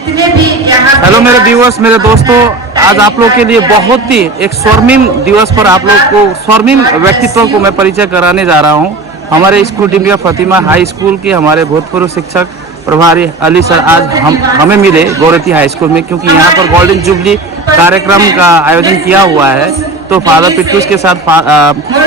Hello मेरे viewers, मेरे दोस्तों, आज आप लोग के लिए बहुत ही एक स्वर्णिम दिवस पर आप लोग को स्वर्णिम व्यक्तित्व को मैं परिचय कराने जा रहा हूं। हमारे स्कूल डिमरिया फतिमा हाई स्कूल के हमारे भूतपूर्व शिक्षक प्रभारी अली सर आज हमें मिले गोरती हाई स्कूल में, क्योंकि यहाँ पर गोल्डन जुबली कार्यक्रम का आयोजन किया हुआ है। तो फादर पिट्टूस के साथ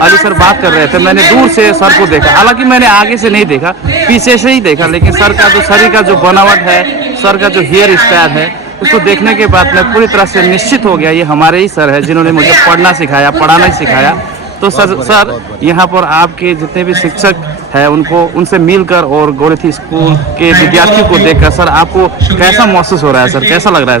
अली सर बात कर रहे थे। मैंने दूर से सर को देखा, हालांकि मैंने आगे से नहीं देखा, पीछे से ही देखा, लेकिन सर का जो शरीर का जो बनावट है, सर का जो हेयर स्टाइल है, उसको देखने के बाद मैं पूरी तरह से निश्चित हो गया ये हमारे ही सर है जिन्होंने मुझे पढ़ना सिखाया, पढ़ाना सिखाया। तो सर यहाँ पर आपके जितने भी शिक्षक हैं उनको उनसे मिलकर और गोरथी स्कूल के विद्यार्थियों को देखकर सर आपको कैसा महसूस हो रहा है सर, कैसा लग रहा है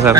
सर?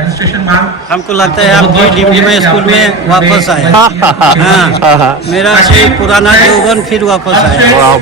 हमको लगता है हम डिमरिया स्कूल में वापस आए। हाँ, मेरा से पुराना यौवन फिर वापस आया।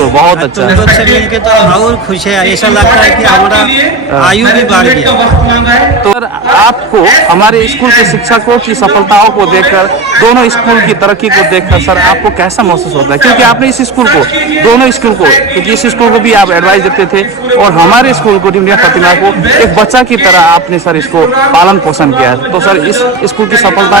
बहुत अच्छा। तुम लोग से मिलके तो और खुश है, ऐसा लगता है कि हमारा आयु भी बढ़ गया। तो सर आपको हमारे स्कूल के शिक्षकों की सफलताओं को देखकर, दोनों स्कूल की तरक्की को देखकर सर आपको कैसा महसूस होता है? क्योंकि आपने इस स्कूल को, दोनों स्कूल को, क्योंकि इस स्कूल को भी आप एडवाइस देते थे और हमारे स्कूल को डिमरिया फतिमा को एक बच्चा की तरह आपने सर इसको पालन पोषण किया है। तो सर इस स्कूल की सफलता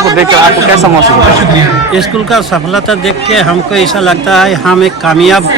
को देखकर आपको कैसा महसूस होता है? स्कूल का सफलता देख के हमको ऐसा लगता है हम एक कामयाब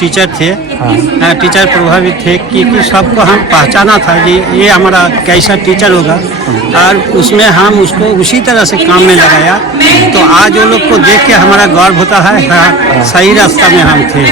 टीचर थे। हाँ। टीचर प्रभावित थे क्योंकि सबको हम पहचाना था कि ये हमारा कैसा टीचर होगा, और उसमें हम उसको उसी तरह से काम में लगाया। तो आज वो लोग को देख के हमारा गर्व होता है, हाँ, सही रास्ता में हम थे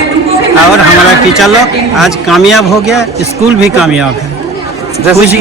और हमारा टीचर लोग आज कामयाब हो गया, स्कूल भी कामयाब है। जैसे कि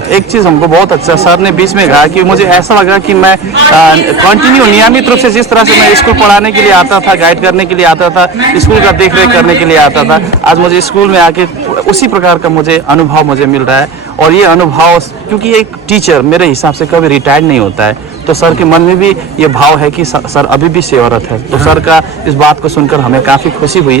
एक चीज़ हमको बहुत अच्छा सर ने बीच में कहा कि मुझे ऐसा लगा कि मैं कंटिन्यू नियमित रूप से जिस तरह से मैं स्कूल पढ़ाने के लिए आता था, गाइड करने के लिए आता था, स्कूल का देख रेख करने के लिए आता था, आज मुझे स्कूल में आके उसी प्रकार का मुझे अनुभव मुझे मिल रहा है। और ये अनुभव, क्योंकि एक टीचर मेरे हिसाब से कभी रिटायर्ड नहीं होता है, तो सर के मन में भी ये भाव है कि सर अभी भी सेवारत है। तो सर का इस बात को सुनकर हमें काफ़ी खुशी हुई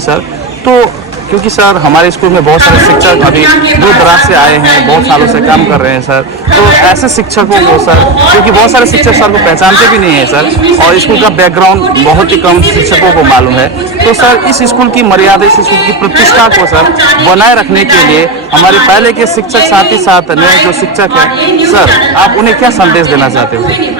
सर। तो क्योंकि सर हमारे स्कूल में बहुत सारे शिक्षक अभी दूर दराज से आए हैं, बहुत सालों से काम कर रहे हैं सर। तो ऐसे शिक्षकों को सर, क्योंकि बहुत सारे शिक्षक सर को पहचानते भी नहीं है सर, और स्कूल का बैकग्राउंड बहुत ही कम शिक्षकों को मालूम है। तो सर इस स्कूल की मर्यादा, इस स्कूल की प्रतिष्ठा को सर बनाए रखने के लिए हमारे पहले के शिक्षक साथ ही साथ नए जो शिक्षक हैं सर, आप उन्हें क्या संदेश देना चाहते हो?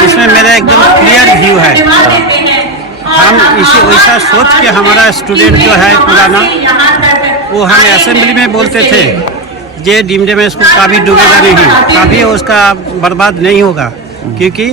इसमें मेरा एकदम क्लियर व्यू है। हम इसे वैसा सोच के हमारा स्टूडेंट जो है पुराना, वो हम असेंबली में बोलते थे जे डिमरिया स्कूल कभी डूबेगा नहीं, कभी उसका बर्बाद नहीं होगा, क्योंकि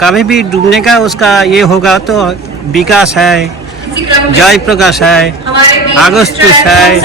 कभी भी डूबने का उसका ये होगा तो विकास है, जय प्रकाश है, अगस्तुस है,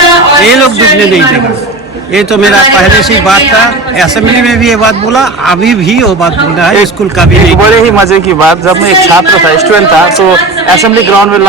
ये लोग डूबने नहीं देगा। ये तो मेरा पहले से बात था, असेंबली में भी ये बात बोला, अभी भी वो बात बोल रहा है स्कूल का भी नहीं। बड़े ही मजे की बात, जब मैं एक छात्र था, स्टूडेंट था, तो असेंबली ग्राउंड में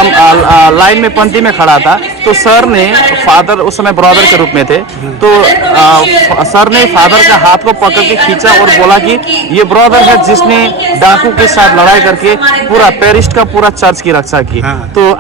लाइन में पंक्ति में खड़ा था, तो सर ने, फादर उस समय ब्रदर के रूप में थे, तो सर ने फादर का हाथ को पकड़ के खींचा और बोला कि ये ब्रदर है जिसने डाकू के साथ लड़ाई करके पूरा पेरिस्ट का पूरा चर्च की रक्षा की। हाँ। तो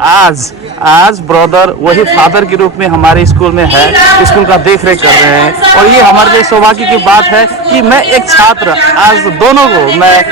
आज ब्रदर वही फादर के रूप में हमारे स्कूल में है, स्कूल का देख रेख कर रहे हैं। और ये हमारे लिए सौभाग्य की बात है कि मैं एक छात्र, आज दोनों को मैं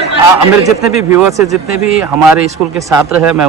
मेरे जितने भी व्यूअर्स हैं, जितने भी हमारे स्कूल के छात्र हैं, मैं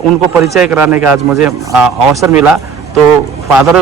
उनको परिचय कराने का आज मुझे अवसर मिला। तो फादर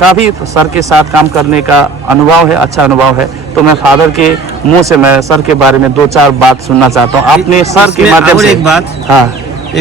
का भी सर के साथ काम करने का अनुभव है, अच्छा अनुभव है। तो मैं फादर के मुँह से मैं सर के बारे में 2-4 बात सुनना चाहता हूँ अपने सर के माध्यम से। एक बात, हाँ,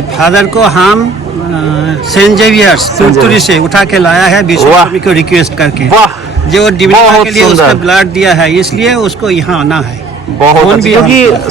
फादर को हम सेंट जेवियर्स तुरतुरी से उठा के लाया है विश्व को रिक्वेस्ट करके। वाह, जो डिमरिया के लिए उसका ब्लड दिया है, इसलिए उसको यहाँ आना है। बहुत अच्छा, क्योंकि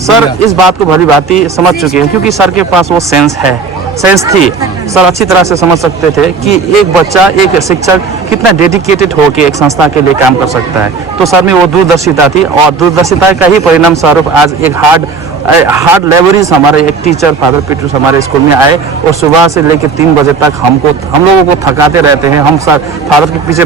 सर इस बात को भली भांति समझ चुके हैं, क्योंकि सर के पास वो सेंस थी। सर अच्छी तरह से समझ सकते थे कि एक बच्चा, एक शिक्षक कितना डेडिकेटेड होकर एक संस्था के लिए काम कर सकता है। तो सर में वो दूरदर्शिता थी, और दूरदर्शिता का ही परिणाम स्वरूप आज एक हार्ड लेबरीज हमारे एक टीचर फादर पिट्टूस हमारे स्कूल में आए, और सुबह से लेकर 3 बजे तक हम लोगों को थकाते रहते हैं। हम सर फादर के पीछे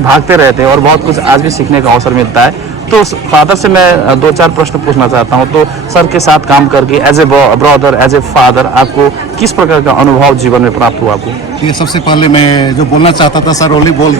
भागते रहते हैं और बहुत कुछ आज भी सीखने का अवसर मिलता है। तो फादर से मैं 2-4 प्रश्न पूछना चाहता हूँ। तो सर के साथ काम करके as a brother, as a father, आपको किस प्रकार का अनुभव जीवन में प्राप्त हुआ आपको? ये सबसे पहले मैं जो बोलना चाहता था सर ओनली बोल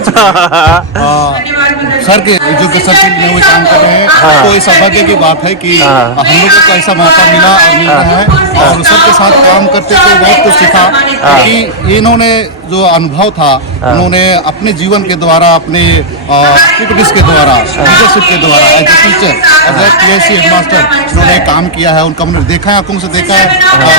सर के जो सर के लिए काम कर रहे हैं। तो ये सौभाग्य की बात है कि हम लोगों को ऐसा मौका मिला मिला और मिल रहा है। और सर के साथ काम करते तो बहुत कुछ सीखा, क्योंकि इन्होंने जो अनुभव था उन्होंने अपने जीवन के द्वारा, अपने एक्टिविटीज के द्वारा, लीडरशिप के द्वारा, as a teacher, as a PSC headmaster उन्होंने काम किया है। उनका मैंने देखा है, आंखों से देखा है,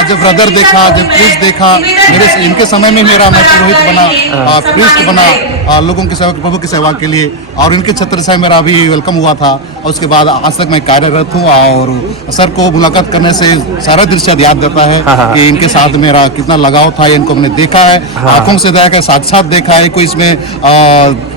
एज ए ब्रदर देखा, एज ए प्रीस्ट देखा। मेरे इनके समय में मैं पुरोहित बना, प्रीस्ट बना लोगों की सेवा, प्रभु की सेवा के लिए। और इनके छत्र से मेरा भी वेलकम हुआ था। और उसके बाद आज तक मैं कार्यरत हूँ। और सर को मुलाकात करने से सारा दृश्य याद रहता है कि इनके साथ मेरा कितना लगाव था। इनको मैंने देखा है, आंखों से देखा है, साथ देखा है, कोई इसमें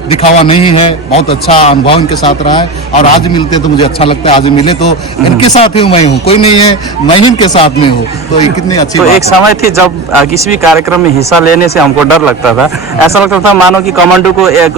दिखावा नहीं है। बहुत अच्छा अनुभव इनके साथ रहा है। और आज मिलते तो मुझे अच्छा लगता है, आज मिले तो इनके साथ ही मैं हूँ, कोई नहीं है, मैं ही इनके साथ में हूँ। तो ये कितनी अच्छी तो बात एक समय थी जब किसी भी कार्यक्रम में हिस्सा लेने से हमको डर लगता था। ऐसा लगता था मानो कि कमांडो को एक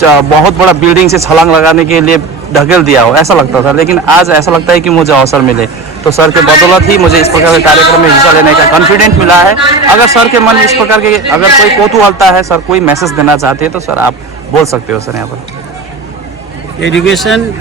बहुत बड़ा बिल्डिंग से छलांग लगाने के लिए ढकेल दिया हो, ऐसा लगता था। लेकिन आज ऐसा लगता है कि मुझे अवसर मिले तो सर के बदौलत ही मुझे इस प्रकार के कार्यक्रम में हिस्सा लेने का कॉन्फिडेंट मिला है। अगर सर के मन में इस प्रकार के अगर कोई कौतूहलता है, सर कोई मैसेज देना चाहते हैं तो सर आप बोल सकते हो सर यहाँ पर। एजुकेशन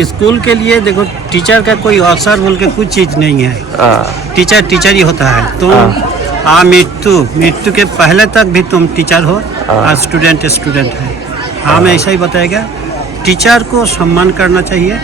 स्कूल के लिए देखो, टीचर का कोई अवसर बोल के कुछ चीज़ नहीं है। टीचर ही होता है। तुम मृत्यु के पहले तक भी तुम टीचर हो, और स्टूडेंट है। हमें ऐसा ही बताया गया, टीचर को सम्मान करना चाहिए।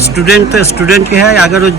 स्टूडेंट तो स्टूडेंट ही है। अगर वो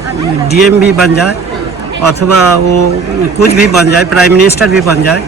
DM भी बन जाए अथवा वो कुछ भी बन जाए, प्राइम मिनिस्टर भी बन जाए,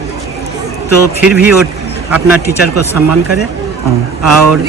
तो फिर भी वो अपना टीचर को सम्मान करे। और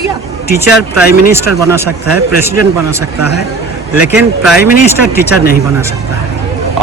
टीचर प्राइम मिनिस्टर बना सकता है, प्रेसिडेंट बना सकता है, लेकिन प्राइम मिनिस्टर टीचर नहीं बना सकता है।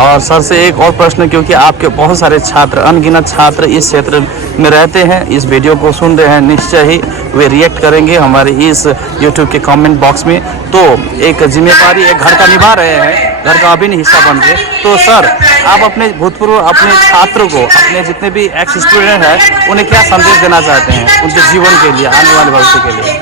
और सर से एक और प्रश्न, क्योंकि आपके बहुत सारे छात्र, अनगिनत छात्र इस क्षेत्र में रहते हैं, इस वीडियो को सुन रहे हैं, निश्चय ही वे रिएक्ट करेंगे हमारे इस YouTube के कमेंट बॉक्स में। तो एक जिम्मेदारी एक घर का निभा रहे हैं, घर का अभिन्न हिस्सा बन के। तो सर आप अपने भूतपूर्व अपने छात्रों को, अपने जितने भी एक्स स्टूडेंट हैं, उन्हें क्या संदेश देना चाहते हैं उनके जीवन के लिए, आने वाले भविष्य के लिए?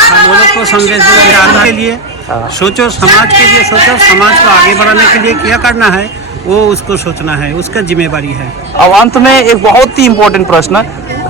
हम लोग को संदेश देना चाहने के लिए सोचो, समाज के लिए सोचो, समाज को आगे बढ़ाने के लिए क्या करना है वो उसको सोचना है, उसका जिम्मेवारी है। अब अंत में एक बहुत ही इम्पोर्टेंट प्रश्न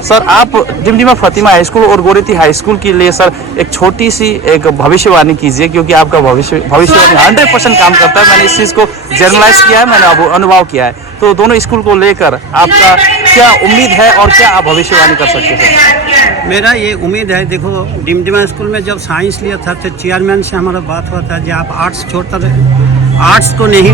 सर, आप डिमडिमा फातिमा हाई स्कूल और गोरेती हाई स्कूल के लिए सर एक छोटी सी एक भविष्यवाणी कीजिए, क्योंकि आपका भविष्यवाणी 100% काम करता है। मैंने इस चीज़ को जर्नलाइज किया है, मैंने अनुभव किया है। तो दोनों स्कूल को लेकर आपका क्या उम्मीद है और क्या आप भविष्यवाणी कर सकते हैं? मेरा ये उम्मीद है, देखो डिमडिमा स्कूल में जब साइंस लिया था तो चेयरमैन से हमारा बात हुआ था कि आप आर्ट्स छोड़ता रहे, आर्ट्स को नहीं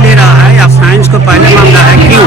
ले रहा है, आप साइंस को पहले मांग रहा है, क्यों?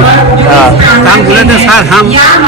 तो हम बोले थे सर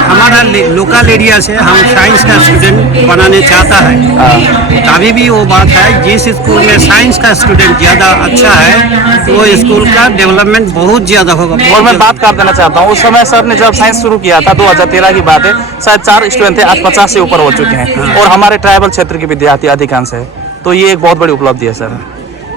हमारा लोकल एरिया से हम साइंस का स्टूडेंट बनाने चाहता है। अभी भी वो बात है, जिस स्कूल में साइंस का स्टूडेंट ज़्यादा अच्छा है तो वो स्कूल का डेवलपमेंट बहुत ज़्यादा होगा। और मैं बात कर देना चाहता हूँ, उस समय सर ने जब साइंस शुरू किया था 2013 की बात है, शायद 4 स्टूडेंट थे, आज 50 से ऊपर हो चुके हैं। और हमारे ट्राइबल क्षेत्र के विद्यार्थी अधिकांश है। तो ये एक बहुत बड़ी उपलब्धि है सर।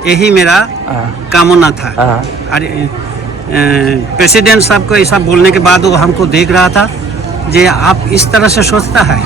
यही मेरा कामना था। अरे प्रेसिडेंट साहब को ऐसा बोलने के बाद वो हमको देख रहा था जे आप इस तरह से सोचता है।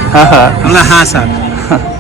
हमने हाँ सर,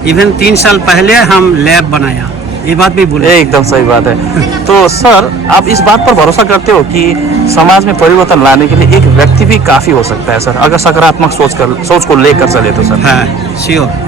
इवन 3 साल पहले हम लैब बनाया, ये बात भी बोले। एकदम सही बात है। तो सर आप इस बात पर भरोसा करते हो कि समाज में परिवर्तन लाने के लिए एक व्यक्ति भी काफ़ी हो सकता है सर, अगर सकारात्मक सोच को लेकर चले तो सर? हाँ श्योर।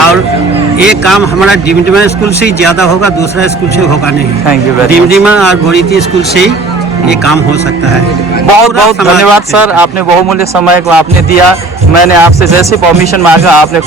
और ये काम हमारा डिमडिमा स्कूल से ही ज़्यादा होगा, दूसरा स्कूल से होगा नहीं। Thank you. डिमडिमा और गोरीती स्कूल से ही ये काम हो सकता है। बहुत बहुत धन्यवाद सर, आपने बहुमूल्य समय को आपने दिया। मैंने आपसे जैसे परमिशन मांगा, आपने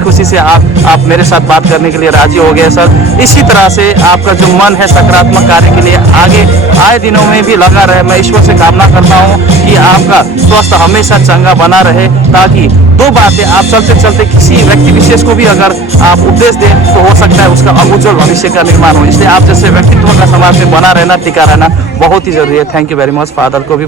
खुशी से आप मेरे साथ बात करने के लिए राजी हो गए सर। इसी तरह से आपका जो मन है सकारात्मक कार्य के लिए आगे आए दिनों में भी लगा रहे। मैं ईश्वर से कामना करता हूँ कि आपका स्वास्थ्य हमेशा चंगा बना रहे, ताकि 2 बातें आप चलते चलते किसी व्यक्ति विशेष को भी अगर आप उपदेश दें तो हो सकता है उसका उज्जवल भविष्य का निर्माण हो। इसलिए आप जैसे व्यक्तित्व का समाज में बना रहना, टिका रहना बहुत ही जरूरी है। Thank you very much. Father को भी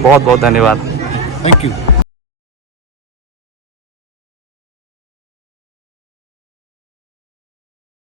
बहुत बहुत धन्यवाद। Thank you.